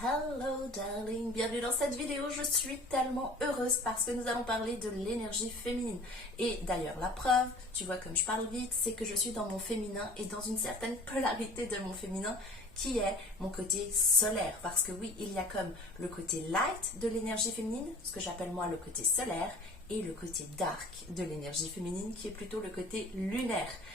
Hello darling, bienvenue dans cette vidéo. Je suis tellement heureuse parce que nous allons parler de l'énergie féminine. Et d'ailleurs la preuve, tu vois comme je parle vite, c'est que je suis dans mon féminin et dans une certaine polarité de mon féminin qui est mon côté solaire. Parce que oui, il y a comme le côté light de l'énergie féminine, ce que j'appelle moi le côté solaire, et le côté dark de l'énergie féminine qui est plutôt le côté lunaire.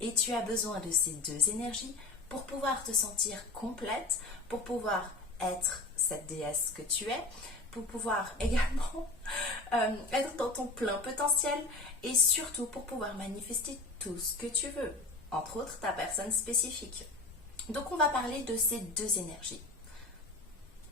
Et tu as besoin de ces deux énergies pour pouvoir te sentir complète, pour pouvoir être cette déesse que tu es, pour pouvoir également être dans ton plein potentiel et surtout pour pouvoir manifester tout ce que tu veux, entre autres ta personne spécifique. Donc on va parler de ces deux énergies.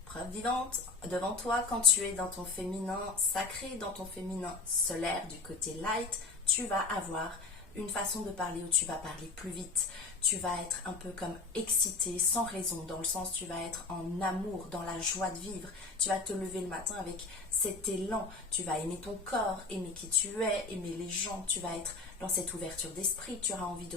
Preuve vivante devant toi, quand tu es dans ton féminin sacré, dans ton féminin solaire du côté light, tu vas avoir une façon de parler où tu vas parler plus vite, tu vas être un peu comme excité sans raison, dans le sens tu vas être en amour, dans la joie de vivre, tu vas te lever le matin avec cet élan, tu vas aimer ton corps, aimer qui tu es, aimer les gens, tu vas être dans cette ouverture d'esprit, tu auras envie de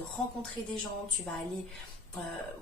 rencontrer des gens, tu vas aller,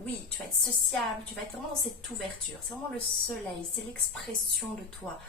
oui, tu vas être sociable, tu vas être vraiment dans cette ouverture, c'est vraiment le soleil, c'est l'expression de toi.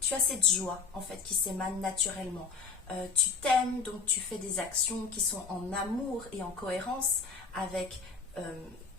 Tu as cette joie en fait qui s'émane naturellement. Tu t'aimes, donc tu fais des actions qui sont en amour et en cohérence avec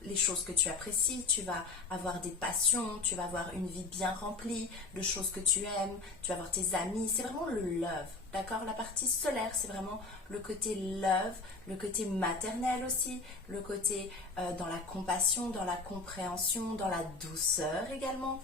les choses que tu apprécies. Tu vas avoir des passions, tu vas avoir une vie bien remplie de choses que tu aimes, tu vas avoir tes amis. C'est vraiment le love, d'accord? La partie solaire, c'est vraiment le côté love, le côté maternel aussi, le côté dans la compassion, dans la compréhension, dans la douceur également.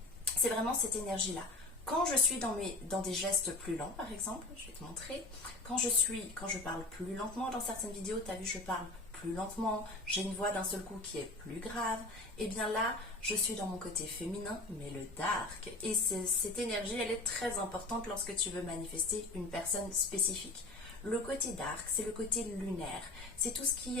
C'est vraiment cette énergie-là. Quand je suis dans des gestes plus lents, par exemple, je vais te montrer, quand je parle plus lentement dans certaines vidéos, tu as vu, je parle plus lentement, j'ai une voix d'un seul coup qui est plus grave, et bien là, je suis dans mon côté féminin, mais le dark. Et cette énergie, elle est très importante lorsque tu veux manifester une personne spécifique. Le côté dark, c'est le côté lunaire. C'est tout ce qui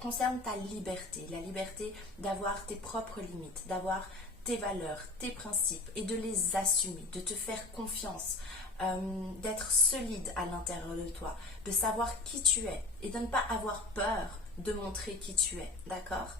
concerne ta liberté, la liberté d'avoir tes propres limites, d'avoir tes valeurs, tes principes et de les assumer, de te faire confiance, d'être solide à l'intérieur de toi, de savoir qui tu es et de ne pas avoir peur de montrer qui tu es, d'accord?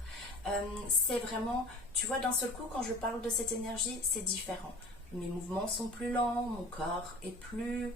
C'est vraiment, tu vois, d'un seul coup, quand je parle de cette énergie, c'est différent. Mes mouvements sont plus lents, mon corps est plus...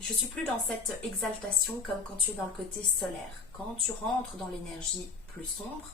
Je suis plus dans cette exaltation comme quand tu es dans le côté solaire. Quand tu rentres dans l'énergie plus sombre,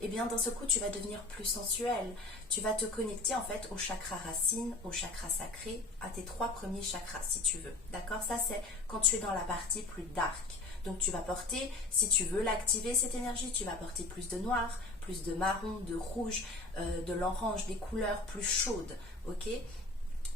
et bien d'un seul coup tu vas devenir plus sensuel. Tu vas te connecter en fait au chakra racine, au chakra sacré, à tes 3 premiers chakras si tu veux. D'accord? Ça c'est quand tu es dans la partie plus dark. Donc tu vas porter, si tu veux l'activer cette énergie, tu vas porter plus de noir, plus de marron, de rouge, de l'orange, des couleurs plus chaudes. Ok?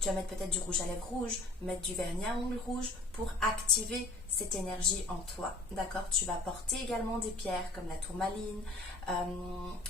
Tu vas mettre peut-être du rouge à lèvres rouge, mettre du vernis à ongles rouge pour activer cette énergie en toi. D'accord? Tu vas porter également des pierres comme la tourmaline.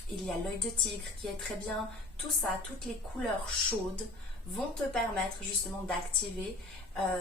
Il y a l'œil de tigre qui est très bien. Tout ça, toutes les couleurs chaudes vont te permettre justement d'activer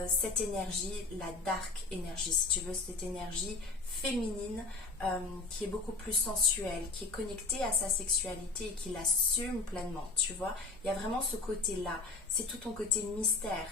cette énergie, la dark énergie, si tu veux, cette énergie féminine qui est beaucoup plus sensuelle, qui est connectée à sa sexualité et qui l'assume pleinement, tu vois. Il y a vraiment ce côté-là, c'est tout ton côté mystère.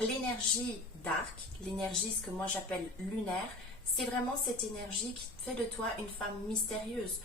L'énergie dark, l'énergie, ce que moi j'appelle lunaire, c'est vraiment cette énergie qui fait de toi une femme mystérieuse.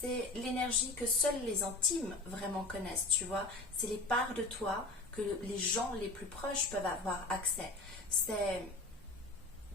C'est l'énergie que seuls les intimes vraiment connaissent, tu vois. C'est les parts de toi que les gens les plus proches peuvent avoir accès. C'est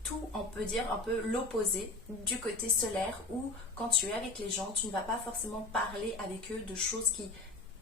tout, on peut dire, un peu l'opposé du côté solaire où quand tu es avec les gens, tu ne vas pas forcément parler avec eux de choses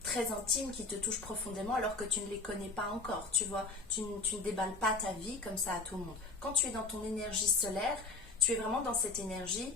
très intimes qui te touchent profondément alors que tu ne les connais pas encore, tu vois. Tu ne déballes pas ta vie comme ça à tout le monde. Quand tu es dans ton énergie solaire, tu es vraiment dans cette énergie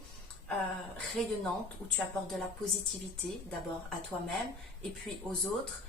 rayonnante où tu apportes de la positivité d'abord à toi-même et puis aux autres.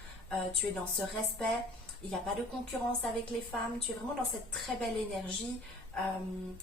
Tu es dans ce respect, il n'y a pas de concurrence avec les femmes, tu es vraiment dans cette très belle énergie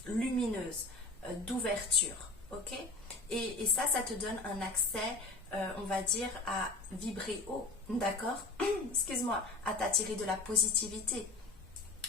lumineuse, d'ouverture, ok? Et ça te donne un accès, on va dire, à vibrer haut, d'accord? Excuse-moi, à t'attirer de la positivité.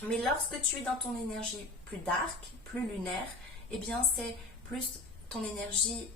Mais lorsque tu es dans ton énergie plus dark, plus lunaire, eh bien c'est plus ton énergie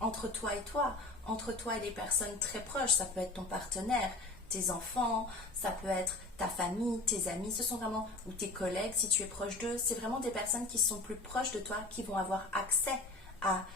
entre toi et les personnes très proches. Ça peut être ton partenaire, tes enfants, ça peut être ta famille, tes amis, ce sont vraiment, ou tes collègues si tu es proche d'eux, c'est vraiment des personnes qui sont plus proches de toi qui vont avoir accès à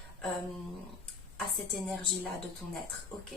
cette énergie-là de ton être, ok?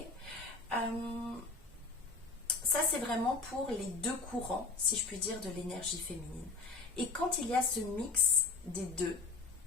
Ça, c'est vraiment pour les deux courants, si je puis dire, de l'énergie féminine. Et quand il y a ce mix des deux,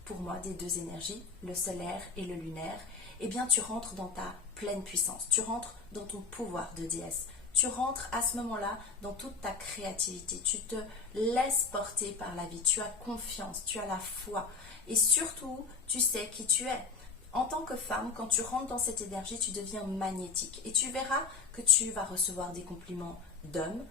pour moi, des deux énergies, le solaire et le lunaire, eh bien, tu rentres dans ta pleine puissance. Tu rentres dans ton pouvoir de déesse. Tu rentres à ce moment-là dans toute ta créativité. Tu te laisses porter par la vie. Tu as confiance, tu as la foi. Et surtout, tu sais qui tu es. En tant que femme, quand tu rentres dans cette énergie, tu deviens magnétique. Et tu verras que tu vas recevoir des compliments d'hommes,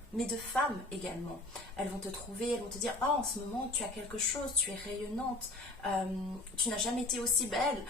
mais de femmes également. Elles vont te trouver, elles vont te dire « Oh, en ce moment, tu as quelque chose, tu es rayonnante, tu n'as jamais été aussi belle.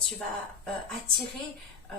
Tu vas attirer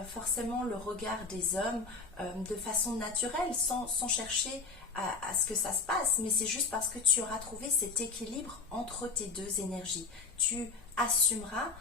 forcément le regard des hommes de façon naturelle, sans chercher à ce que ça se passe, mais c'est juste parce que tu auras trouvé cet équilibre entre tes deux énergies. Tu assumeras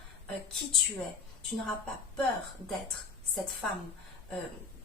qui tu es. Tu n'auras pas peur d'être cette femme,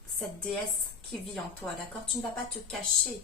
cette déesse qui vit en toi, d'accord? Tu ne vas pas te cacher.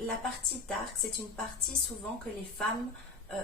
La partie dark, c'est une partie souvent que les femmes,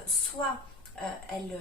soit elles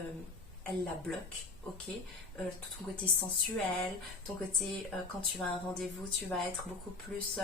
la bloquent, ok? Ton côté sensuel, ton côté, quand tu as un rendez-vous, tu vas être beaucoup plus,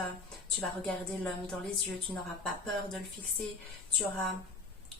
tu vas regarder l'homme dans les yeux, tu n'auras pas peur de le fixer, tu auras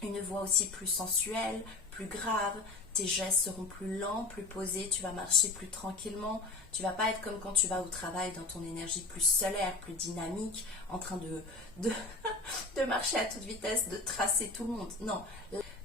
une voix aussi plus sensuelle, plus grave, tes gestes seront plus lents, plus posés, tu vas marcher plus tranquillement, tu vas pas être comme quand tu vas au travail dans ton énergie plus solaire, plus dynamique, en train de marcher à toute vitesse, de tracer tout le monde. Non,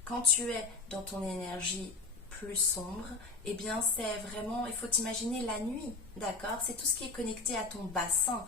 quand tu es dans ton énergie plus sombre, eh bien c'est vraiment, il faut t'imaginer la nuit, d'accord? C'est tout ce qui est connecté à ton bassin.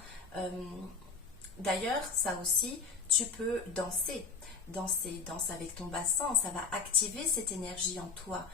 D'ailleurs, ça aussi, tu peux danser, danse avec ton bassin, ça va activer cette énergie en toi,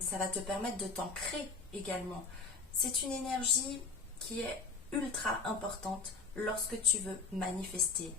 ça va te permettre de t'ancrer également. C'est une énergie qui est ultra importante lorsque tu veux manifester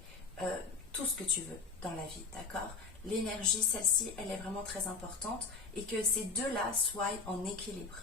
tout ce que tu veux dans la vie, d'accord? L'énergie, celle-ci, elle est vraiment très importante et que ces deux-là soient en équilibre.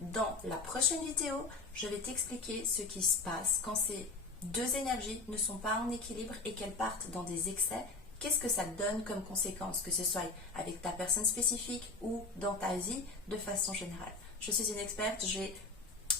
Dans la prochaine vidéo, je vais t'expliquer ce qui se passe quand ces deux énergies ne sont pas en équilibre et qu'elles partent dans des excès. Qu'est-ce que ça donne comme conséquence, que ce soit avec ta personne spécifique ou dans ta vie de façon générale. Je suis une experte, j'ai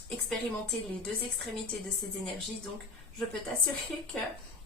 expérimenté les deux extrémités de ces énergies, donc je peux t'assurer que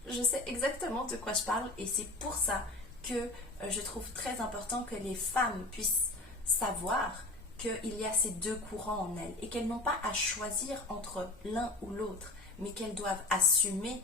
je sais exactement de quoi je parle et c'est pour ça que je trouve très important que les femmes puissent savoir qu'il y a ces deux courants en elles et qu'elles n'ont pas à choisir entre l'un ou l'autre, mais qu'elles doivent assumer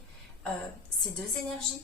ces deux énergies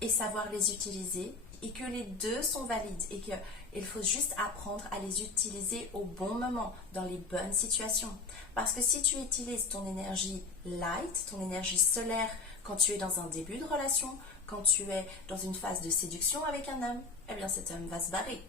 et savoir les utiliser et que les deux sont valides et qu'il faut juste apprendre à les utiliser au bon moment, dans les bonnes situations. Parce que si tu utilises ton énergie light, ton énergie solaire, quand tu es dans un début de relation, quand tu es dans une phase de séduction avec un homme, eh bien cet homme va se barrer.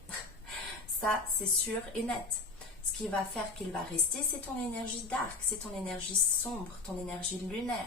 Ça, c'est sûr et net. Ce qui va faire qu'il va rester, c'est ton énergie dark, c'est ton énergie sombre, ton énergie lunaire.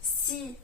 Si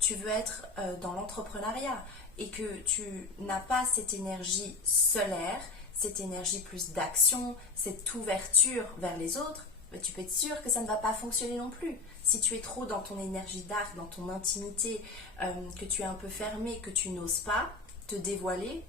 tu veux être dans l'entrepreneuriat et que tu n'as pas cette énergie solaire, cette énergie plus d'action, cette ouverture vers les autres, tu peux être sûr que ça ne va pas fonctionner non plus. Si tu es trop dans ton énergie dark, dans ton intimité, que tu es un peu fermé, que tu n'oses pas te dévoiler,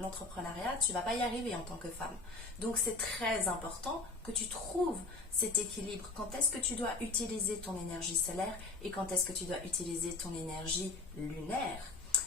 l'entrepreneuriat, tu ne vas pas y arriver en tant que femme. Donc c'est très important que tu trouves cet équilibre. Quand est-ce que tu dois utiliser ton énergie solaire et quand est-ce que tu dois utiliser ton énergie lunaire.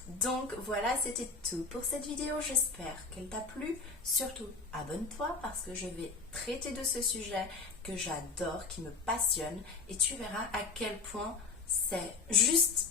Donc voilà, c'était tout pour cette vidéo. J'espère qu'elle t'a plu. Surtout, abonne-toi parce que je vais traiter de ce sujet que j'adore, qui me passionne. Et tu verras à quel point c'est juste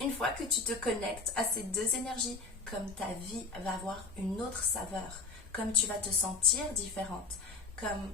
une fois que tu te connectes à ces deux énergies, comme ta vie va avoir une autre saveur, comme tu vas te sentir différente, comme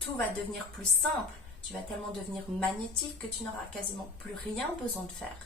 tout va devenir plus simple, tu vas tellement devenir magnétique que tu n'auras quasiment plus rien besoin de faire.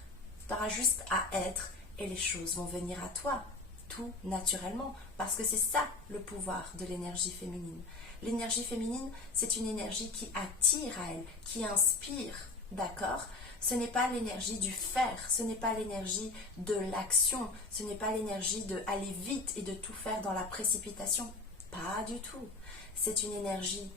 Tu auras juste à être et les choses vont venir à toi, tout naturellement, parce que c'est ça le pouvoir de l'énergie féminine. L'énergie féminine, c'est une énergie qui attire à elle, qui inspire, d'accord ? Ce n'est pas l'énergie du faire, ce n'est pas l'énergie de l'action, ce n'est pas l'énergie de aller vite et de tout faire dans la précipitation. Pas du tout. C'est une énergie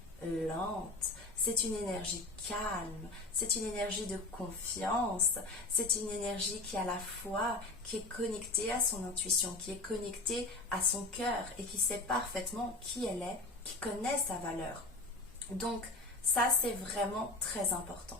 lente, c'est une énergie calme, c'est une énergie de confiance, c'est une énergie qui a la foi, qui est connectée à son intuition, qui est connectée à son cœur et qui sait parfaitement qui elle est, qui connaît sa valeur. Donc, Ça, c'est vraiment très important.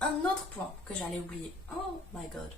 Un autre point que j'allais oublier, oh my god,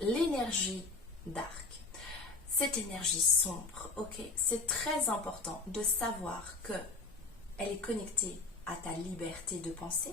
l'énergie dark. Cette énergie sombre, ok, c'est très important de savoir que elle est connectée à ta liberté de penser,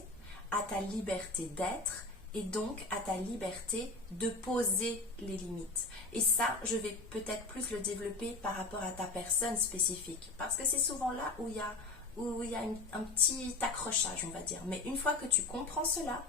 à ta liberté d'être et donc à ta liberté de poser les limites. Et ça, je vais peut-être plus le développer par rapport à ta personne spécifique, parce que c'est souvent là où il y a un petit accrochage, on va dire. Mais une fois que tu comprends cela,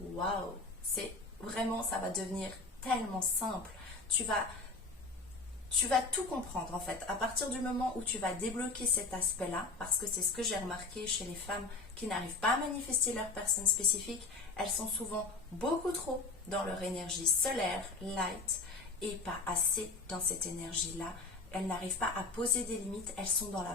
waouh, c'est vraiment, ça va devenir tellement simple. Tu vas tout comprendre en fait. À partir du moment où tu vas débloquer cet aspect-là, parce que c'est ce que j'ai remarqué chez les femmes qui n'arrivent pas à manifester leur personne spécifique, elles sont souvent beaucoup trop dans leur énergie solaire, light, et pas assez dans cette énergie-là. Elles n'arrivent pas à poser des limites, elles sont dans la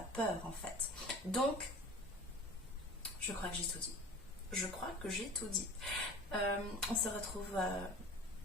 peur en fait. Donc, je crois que j'ai tout dit. Je crois que j'ai tout dit. On se retrouve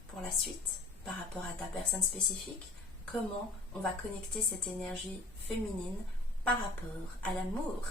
pour la suite par rapport à ta personne spécifique. Comment on va connecter cette énergie féminine par rapport à l'amour.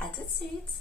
À tout de suite!